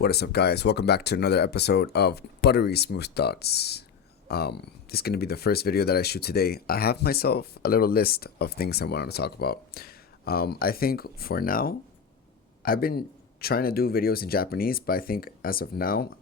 What is up, guys? Welcome back to another episode of Buttery Smooth Thoughts. This is going to be the first video that I shoot today. I have myself a little list of things I wanted to talk about. I think for now, I've been trying to do videos in Japanese, but I think as of now,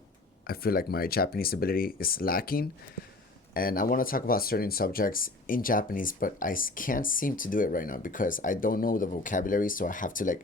I feel like my Japanese ability is lacking. And I want to talk about certain subjects in Japanese, but I can't seem to do it right now because I don't know the vocabulary, so I have to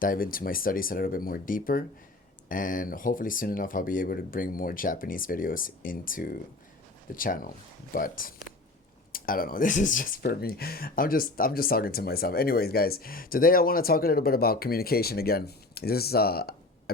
dive into my studies a little bit more deeper, and hopefully soon enough I'll be able to bring more Japanese videos into the channel. But I don't know. This is just for me. I'm just talking to myself. Anyways, guys, today I want to talk a little bit about communication again. This is I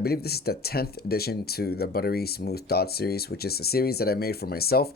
believe this is the 10th edition to the Buttery Smooth Thoughts series, which is a series that I made for myself,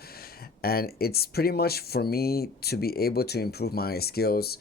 and it's pretty much for me to be able to improve my skills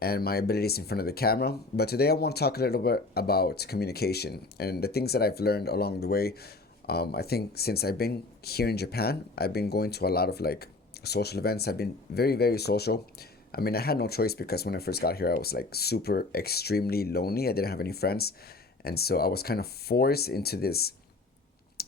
and my abilities in front of the camera. But today I want to talk a little bit about communication and the things that I've learned along the way. I think since I've been here in Japan, I've been going to a lot of social events. I've been very, very social. I mean, I had no choice because when I first got here, I was super extremely lonely. I didn't have any friends. And so I was kind of forced into this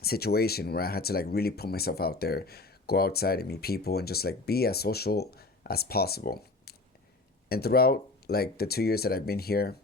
situation where I had to really put myself out there, go outside and meet people and just be as social as possible. And throughout the 2 years that I've been here,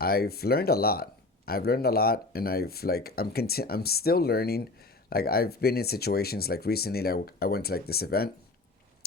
I've learned a lot. And I'm still learning. I've been in situations recently, I went to this event,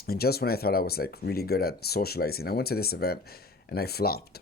and just when I thought I was really good at socializing, I went to this event and I flopped.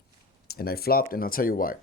And I'll tell you why.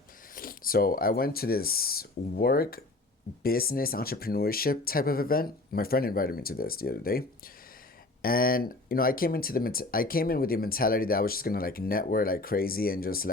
So I went to this work, business, entrepreneurship type of event. My friend invited me to this the other day. And I came in with the mentality that I was just gonna network like crazy and just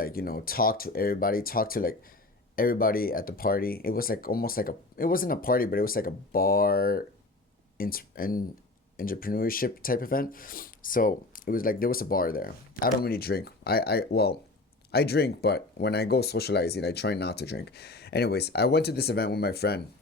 talk to everybody, everybody at the party. It was almost it wasn't a party, but it was a bar, and entrepreneurship type event. So it was there was a bar there. I don't really drink. I drink, but when I go socializing, I try not to drink. Anyways, I went to this event with my friend,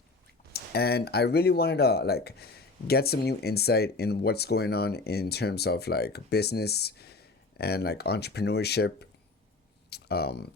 and I really wanted to get some new insight in what's going on in terms of business and entrepreneurship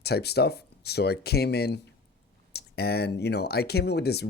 type stuff. So I came in, and I came in with this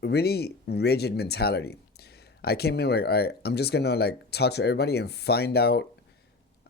really rigid mentality. I came in I'm just gonna talk to everybody and find out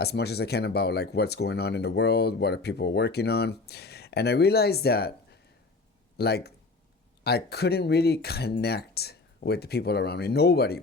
as much as I can about what's going on in the world, what are people working on. And I realized that I couldn't really connect with the people around me. Nobody.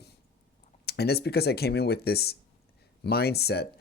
And that's because I came in with this mindset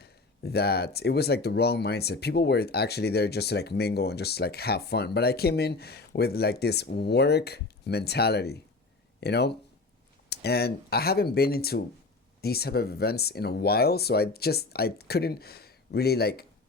that it was the wrong mindset. People were actually there just to mingle and just have fun. But I came in with this work mentality, you know? And I haven't been into these type of events in a while, so I couldn't really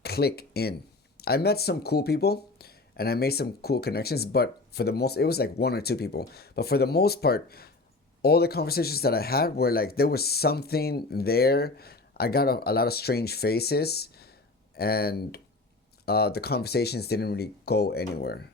click in. I met some cool people and I made some cool connections, but for the most, it was one or two people. But for the most part, all the conversations that I had were there was something there. I got a lot of strange faces, and the conversations didn't really go anywhere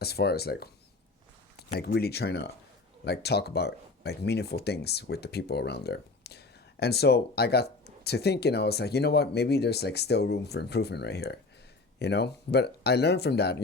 as far as really trying to talk about meaningful things with the people around there. And so I got to thinking, I was you know what, maybe there's still room for improvement right here, but I learned from that.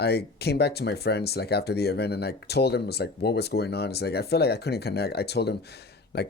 I came back to my friends after the event, and I told them was what was going on. It's I felt I couldn't connect. I told them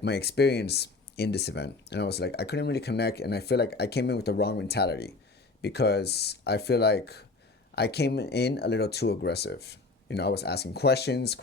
my experience in this event, and I was I couldn't really connect, and I feel I came in with the wrong mentality because I feel I came in a little too aggressive. I was asking questions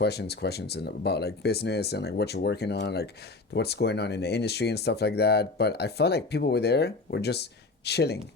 and about business and what you're working on, what's going on in the industry and stuff like that. But I felt people were there were just chilling,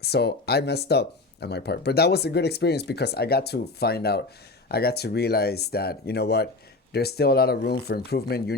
so I messed up on my part. But that was a good experience because I got to find out, I got to realize that, what, there's still a lot of room for improvement. You're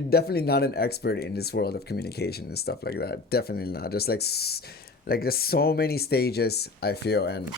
definitely not an expert in this world of communication and stuff like that. Definitely not. There's there's so many stages, I feel, and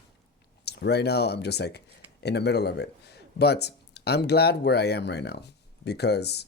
right now I'm just in the middle of it. But I'm glad where I am right now, because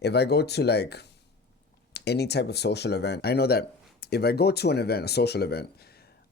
if I go to any type of social event, I know that if I go to an event, a social event,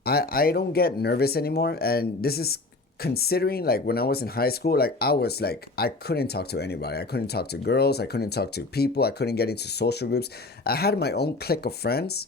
I don't get nervous anymore. And this is considering when I was in high school, I was I couldn't talk to anybody. I couldn't talk to girls. I couldn't talk to people. I couldn't get into social groups. I had my own clique of friends,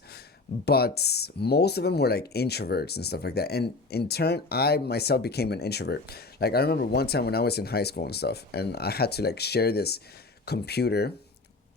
but most of them were like introverts and stuff like that. And in turn, I myself became an introvert. Like, I remember one time when I was in high school and stuff, and I had to like share this computer.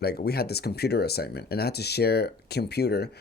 Like, we had this computer assignment, and I had to share computer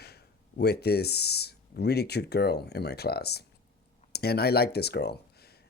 with this really cute girl in my class. And I liked this girl,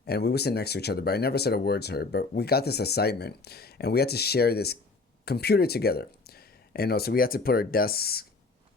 and we were sitting next to each other, but I never said a word to her. But we got this assignment, and we had to share this computer together. And also, we had to put our desks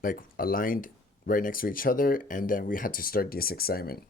like aligned right next to each other, and then we had to start this assignment.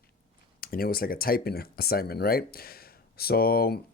And it was like a typing assignment, right? So,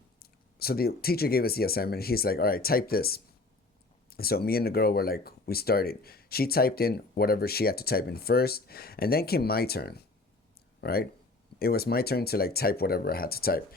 so the teacher gave us the assignment. He's like, "All right, type this." And so me and the girl were like, we started. She typed in whatever she had to type in first, and then came my turn, right? It was my turn to like type whatever I had to type.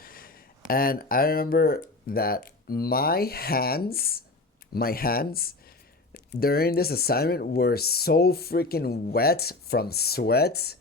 And I remember that my hands during this assignment were so freaking wet from sweat.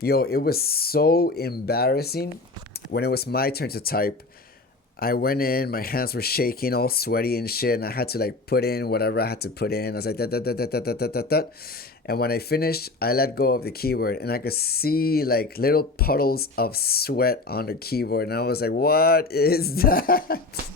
Yo, it was so embarrassing. When it was my turn to type, I went in, my hands were shaking, all sweaty and shit, and I had to like put in whatever I had to put in. I was like, that, that, that, that, that, that, that, that, that. And when I finished, I let go of the keyboard, and I could see like little puddles of sweat on the keyboard. And I was like, what is that?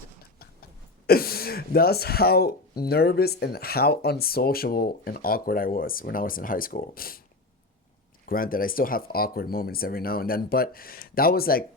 That's how nervous and how unsociable and awkward I was when I was in high school. Granted, I still have awkward moments every now and then, but that was like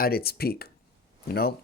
at its peak, you know?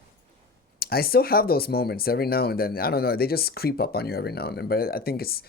I still have those moments every now and then. I don't know, they just creep up on you every now and then, but I think it's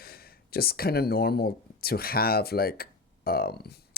just kind of normal to have like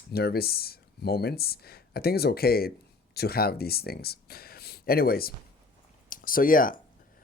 nervous moments. I think it's okay to have these things. Anyways, so yeah,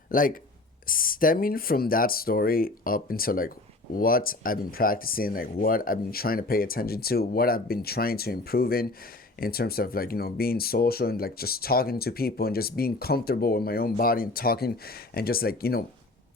like stemming from that story up into like what I've been practicing, like what I've been trying to pay attention to, what I've been trying to improve in terms of like, you know, being social and like just talking to people and just being comfortable in my own body and talking and just like, you know,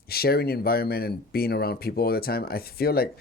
sharing the environment and being around people all the time. I feel like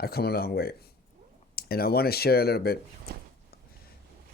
I've come a long way. And I want to share a little bit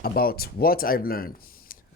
about what I've learned.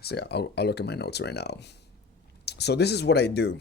So yeah, I'll look at my notes right now. So this is what I do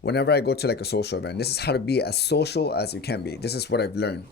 whenever I go to like a social event. This is how to be as social as you can be. This is what I've learned.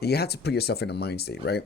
You have to put yourself in a mind state, right?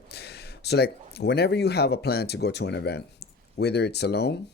So like whenever you have a plan to go to an event, whether it's alone,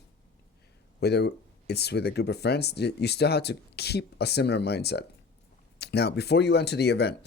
whether it's with a group of friends, you still have to keep a similar mindset. Now, before you enter the event,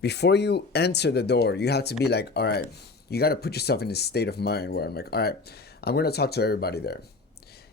before you enter the door, you have to be like, all right, you got to put yourself in this state of mind where I'm like, all right, I'm going to talk to everybody there.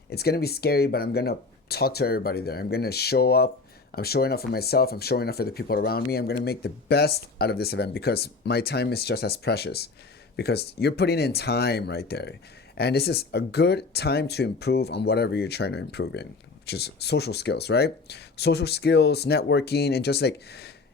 It's going to be scary, but I'm going to talk to everybody there. I'm going to show up. I'm showing up for myself. I'm showing up for the people around me. I'm going to make the best out of this event because my time is just as precious, because you're putting in time right there. And this is a good time to improve on whatever you're trying to improve in, which is social skills, right? Social skills, networking, and just like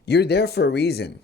you're there for a reason.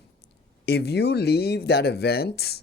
If you leave that event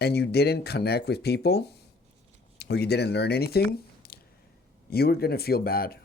and you didn't connect with people or you didn't learn anything, you were going to feel bad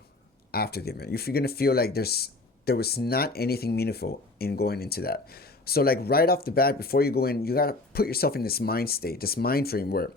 after the event. You're going to feel like there was not anything meaningful in going into that. So like right off the bat, before you go in, you got to put yourself in this mind state, this mind frame where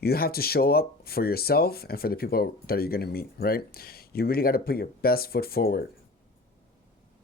you have to show up for yourself and for the people that you're going to meet, right? You really got to put your best foot forward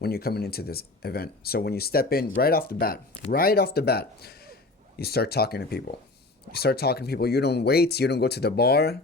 when you're coming into this event. So when you step in right off the bat, you start talking to people. You start talking to people. You don't wait. You don't go to the bar.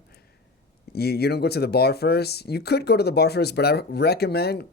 You don't go to the bar first. You could go to the bar first, but I recommend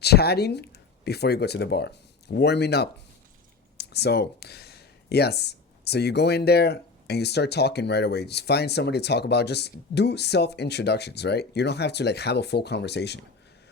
chatting before you go to the bar. Warming up. So, yes. So you go in there and you start talking right away. Just find somebody to talk about. Just do self-introductions, right? You don't have to like have a full conversation,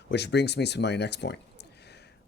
which brings me to my next point.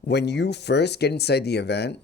When you first get inside the event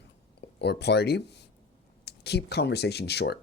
or party, keep conversation short.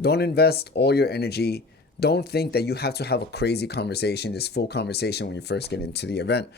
Don't invest all your energy. Don't think that you have to have a crazy conversation, this full conversation when you first get into the event.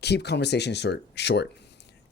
Keep conversation short.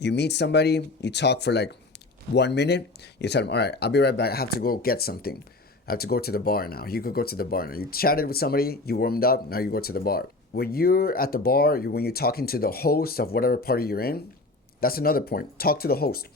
You meet somebody, you talk for like 1 minute, you tell them, all right, I'll be right back. I have to go get something. I have to go to the bar now. You could go to the bar now. You chatted with somebody, you warmed up, now you go to the bar. When you're at the bar, when you're talking to the host of whatever party you're in, that's another point. Talk to the host.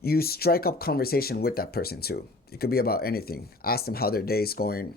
You strike up conversation with that person too. It could be about anything. Ask them how their day is going.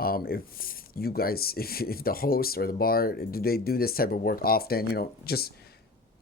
If you guys, if the host or the bar, do they do this type of work often? You know, just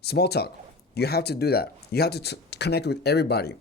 small talk. You have to do that. You have to connect with everybody.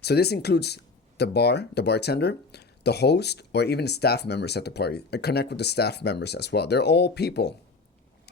So this includes the bartender, the host, or even staff members at the party. I connect with the staff members as well. They're all people,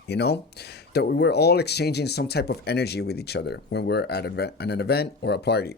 you know, that we're all exchanging some type of energy with each other when we're at an event or a party.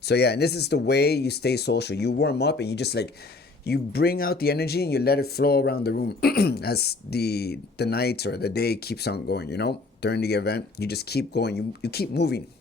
So yeah, and this is the way you stay social. You warm up and you just like, you bring out the energy and you let it flow around the room as the night or the day keeps on going, you know. During the event, you just keep going, you keep moving.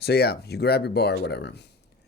So yeah, you grab your bar or whatever,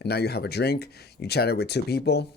and now you have a drink. You chatted with two people.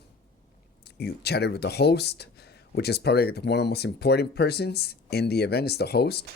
You chatted with the host, which is probably one of the most important persons in the event, is the host.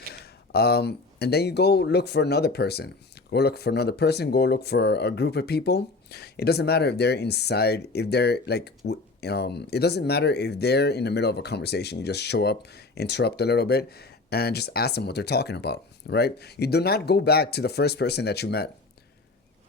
And then you go look for another person. Go look for another person. Go look for a group of people. It doesn't matter if they're inside, if they're like, it doesn't matter if they're in the middle of a conversation. You just show up, interrupt a little bit, and just ask them what they're talking about, right? You do not go back to the first person that you met.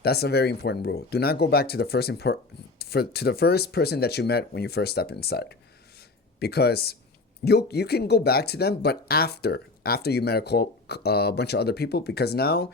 That's a very important rule. Do not go back to the first person that you met when you first stepped inside, because you can go back to them, but after you met a bunch of other people, because now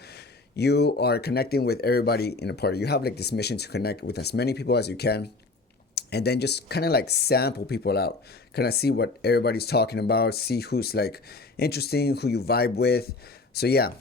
you are connecting with everybody in a party. You have like this mission to connect with as many people as you can, and then just kind of like sample people out, kind of see what everybody's talking about, see who's like interesting, who you vibe with. So yeah,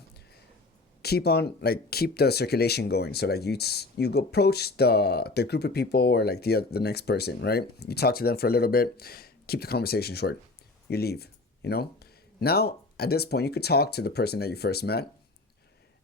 keep the circulation going. So like you go approach the group of people or like the next person, right? You talk to them for a little bit, keep the conversation short, you leave, you know. Now at this point you could talk to the person that you first met,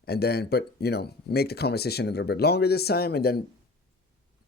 and then but you know, make the conversation a little bit longer this time, and then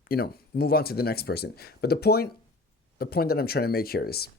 you know, move on to the next person. But the point that I'm trying to make here is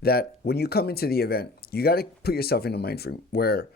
that when you come into the event, you got to put yourself in a mind frame where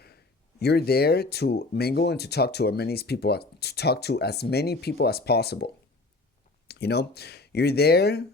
you're there to mingle and to talk to as many people as possible. You know, you're there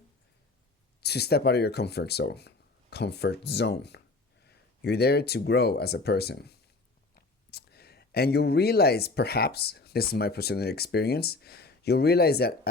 to step out of your comfort zone. You're there to grow as a person. And you'll realize, perhaps, this is my personal experience, you'll realize that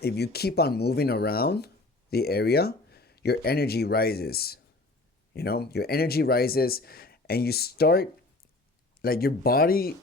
if you keep on moving around the area, your energy rises. You know, your energy rises, and you start, like, your body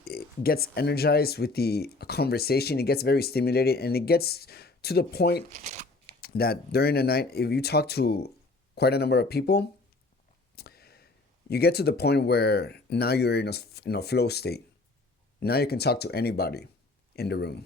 gets energized with the conversation. It gets very stimulated, and it gets to the point that during the night, if you talk to quite a number of people, you get to the point where now you're in a flow state. Now you can talk to anybody in the room.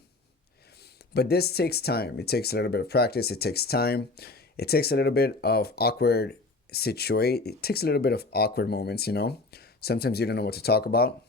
But this takes time. It takes a little bit of practice. It takes time. It takes a little bit of it takes a little bit of awkward moments, you know. Sometimes you don't know what to talk about.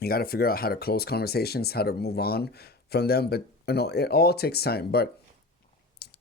You got to figure out how to close conversations, how to move on from them. But you know, it all takes time. But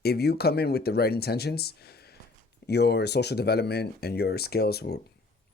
if you come in with the right intentions, your social development and your skills will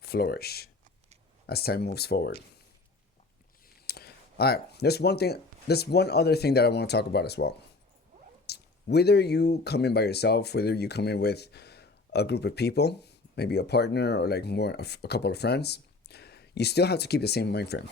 flourish as time moves forward. All right, there's one other thing that I want to talk about as well. Whether you come in by yourself, whether you come in with a group of people, maybe a partner or like a couple of friends, you still have to keep the same mind frame.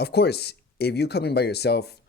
Of course, if you come in by yourself,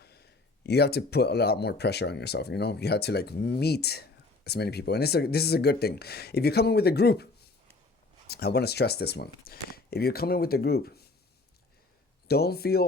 you have to put a lot more pressure on yourself. You know, you have to like meet as many people, and this is a good thing. If you come in with a group, I want to stress this one. If you're coming with a group, don't feel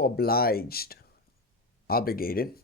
obligated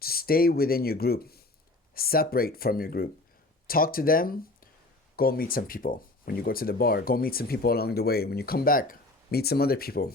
to stay within your group. Separate from your group. Talk to them. Go meet some people. When you go to the bar, go meet some people along the way. When you come back, meet some other people.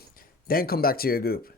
Then come back to your group.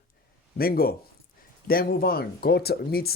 Mingle. Then move on. Go to meet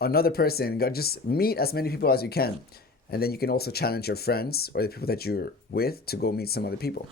another person. Just meet as many people as you can. And then you can also challenge your friends or the people that you're with to go meet some other people.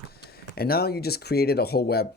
And now you just created a whole web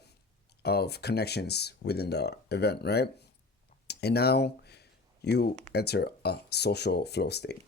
of connections within the event, right? And now you enter a social flow state.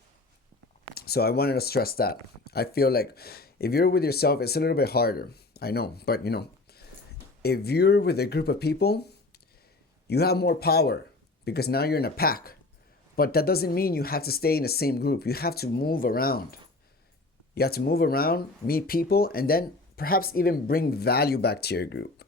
So I wanted to stress that. I feel like if you're with yourself, it's a little bit harder. I know, but you know, if you're with a group of people, you have more power because now you're in a pack. But that doesn't mean you have to stay in the same group. You have to move around. You have to move around, meet people, and then perhaps even bring value back to your group,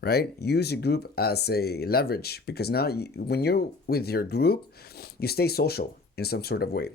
right? Use your group as a leverage, because now when you're with your group, you stay social in some sort of way.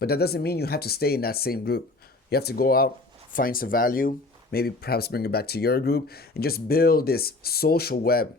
But that doesn't mean you have to stay in that same group. You have to go out, find some value, maybe perhaps bring it back to your group, and just build this social web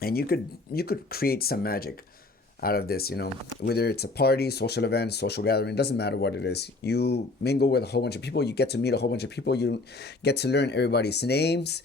and you could create some magic out of this, you know, whether it's a party, social event, social gathering, doesn't matter what it is. You mingle with a whole bunch of people, you get to meet a whole bunch of people, you get to learn everybody's names.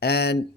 And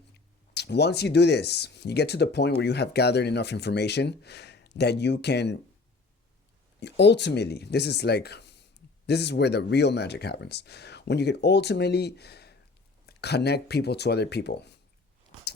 once you do this, you get to the point where you have gathered enough information that you can ultimately, this is where the real magic happens, when you can ultimately connect people to other people.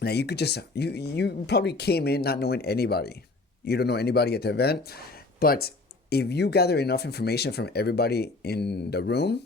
Now you could just you probably came in not knowing anybody. You don't know anybody at the event, but if you gather enough information from everybody in the room,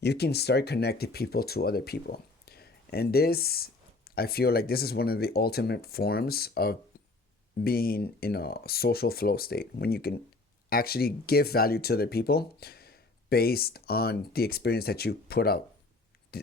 you can start connecting people to other people. And this, I feel like this is one of the ultimate forms of being in a social flow state, when you can actually give value to other people based on the experience that you put out,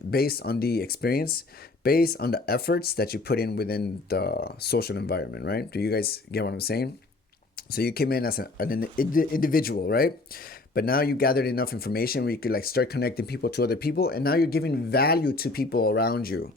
based on the experience, based on the efforts that you put in within the social environment, right? Do you guys get what I'm saying? So you came in as an individual, right? But now you gathered enough information where you could like start connecting people to other people, and now you're giving value to people around you,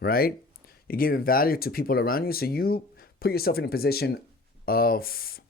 right? You're giving value to people around you, so you put yourself in a position of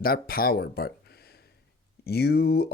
not power, but you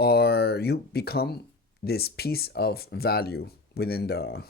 become this piece of value within the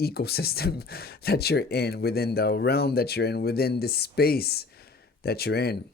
ecosystem that you're in, within the realm that you're in, within the space that you're in.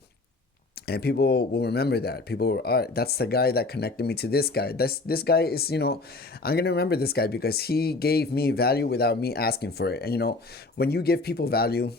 And people will remember that. People will, all right, that's the guy that connected me to this guy. This guy is, you know, I'm gonna remember this guy because he gave me value without me asking for it. And you know, when you give people value,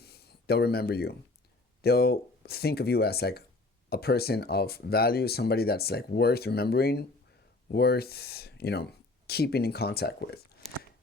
they'll remember you. They'll think of you as like a person of value, somebody that's like worth remembering, worth, you know, keeping in contact with.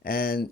And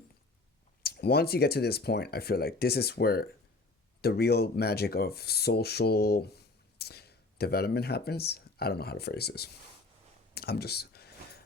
once you get to this point, I feel like this is where the real magic of social development happens. I don't know how to phrase this. I'm just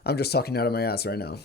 I'm just talking out of my ass right now.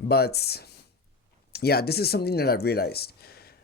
But yeah, this is something that I've realized.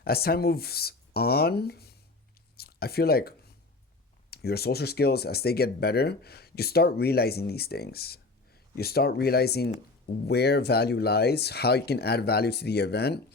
As time moves on, I feel like your social skills, as they get better, you start realizing these things. You start realizing where value lies, how you can add value to the event.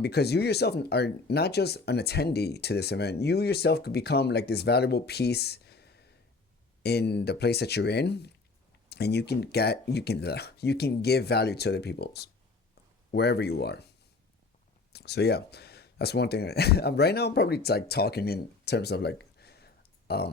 Because you yourself are not just an attendee to this event, you yourself could become like this valuable piece in the place that you're in, and you can give value to other people's wherever you are. So yeah, that's one thing. Right now I'm probably like talking in terms of like a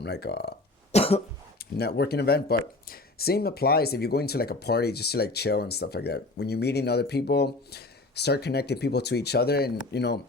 networking event, but same applies if you're going to like a party just to like chill and stuff like that. When you're meeting other people, start connecting people to each other, and you know,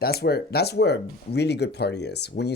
that's where a really good party is. When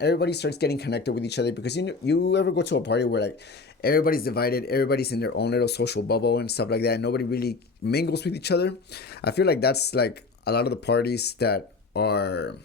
everybody starts getting connected with each other, because you ever go to a party where like everybody's divided, everybody's in their own little social bubble and stuff like that, and nobody really mingles with each other. I feel like that's like a lot of the parties that are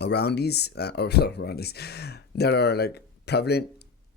around these or around these that are like prevalent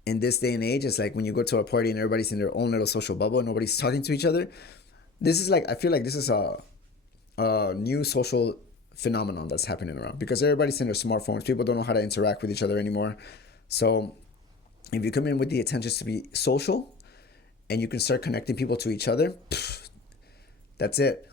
in this day and age. Is like when you go to a party and everybody's in their own little social bubble and nobody's talking to each other. This is like, I feel like this is a new social phenomenon that's happening around, because everybody's in their smartphones. People don't know how to interact with each other anymore. So if you come in with the intentions to be social and you can start connecting people to each other, that's it.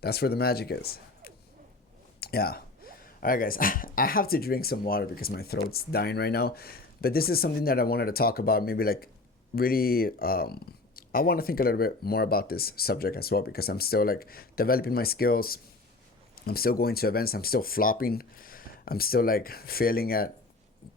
That's where the magic is. Yeah. All right, guys. I have to drink some water because my throat's dying right now. But this is something that I wanted to talk about. Maybe like really, I want to think a little bit more about this subject as well, because I'm still like developing my skills. I'm still going to events. I'm still flopping. I'm still like failing at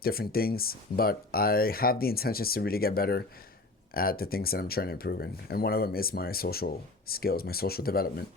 different things. But I have the intentions to really get better at the things that I'm trying to improve in. And one of them is my social skills, my social development.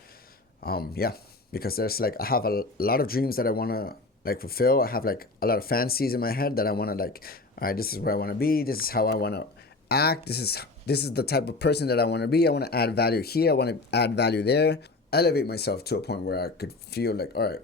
Yeah, because there's like, I have a lot of dreams that I want to like fulfill. I have like a lot of fantasies in my head that I want to like, all right, this is where I want to be. This is how I want to act. This is the type of person that I want to be. I want to add value here. I want to add value there. Elevate myself to a point where I could feel like, all right,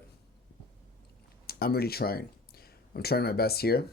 I'm really trying. I'm trying my best here,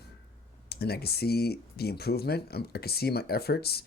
and I can see the improvement. I can see my efforts,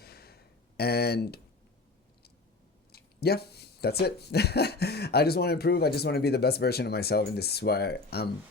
and yeah, that's it. I just want to improve. I just want to be the best version of myself, and this is why I'm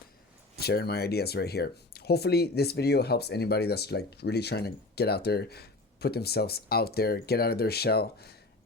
sharing my ideas right here. Hopefully this video helps anybody that's like really trying to get out there, put themselves out there, get out of their shell,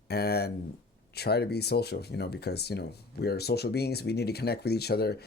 and try to be social, you know, because, you know, we are social beings. We need to connect with each other,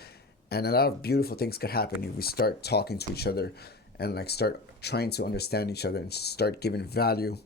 And a lot of beautiful things could happen if we start talking to each other and like start trying to understand each other and start giving value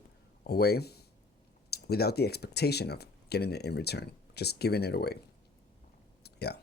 away without the expectation of getting it in return, just giving it away. Yeah.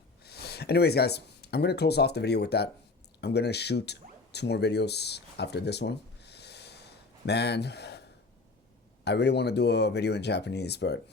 Anyways, guys, I'm going to close off the video with that. I'm going to shoot 2 more videos after this one. Man, I really want to do a video in Japanese, but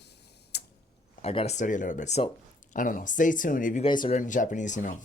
I got to study a little bit. So, I don't know. Stay tuned. If you guys are learning Japanese, you know,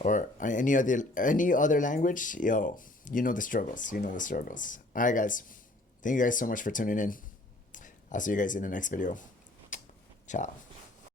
or any other language, yo, you know the struggles. You know the struggles. All right, guys. Thank you guys so much for tuning in. I'll see you guys in the next video. Ciao.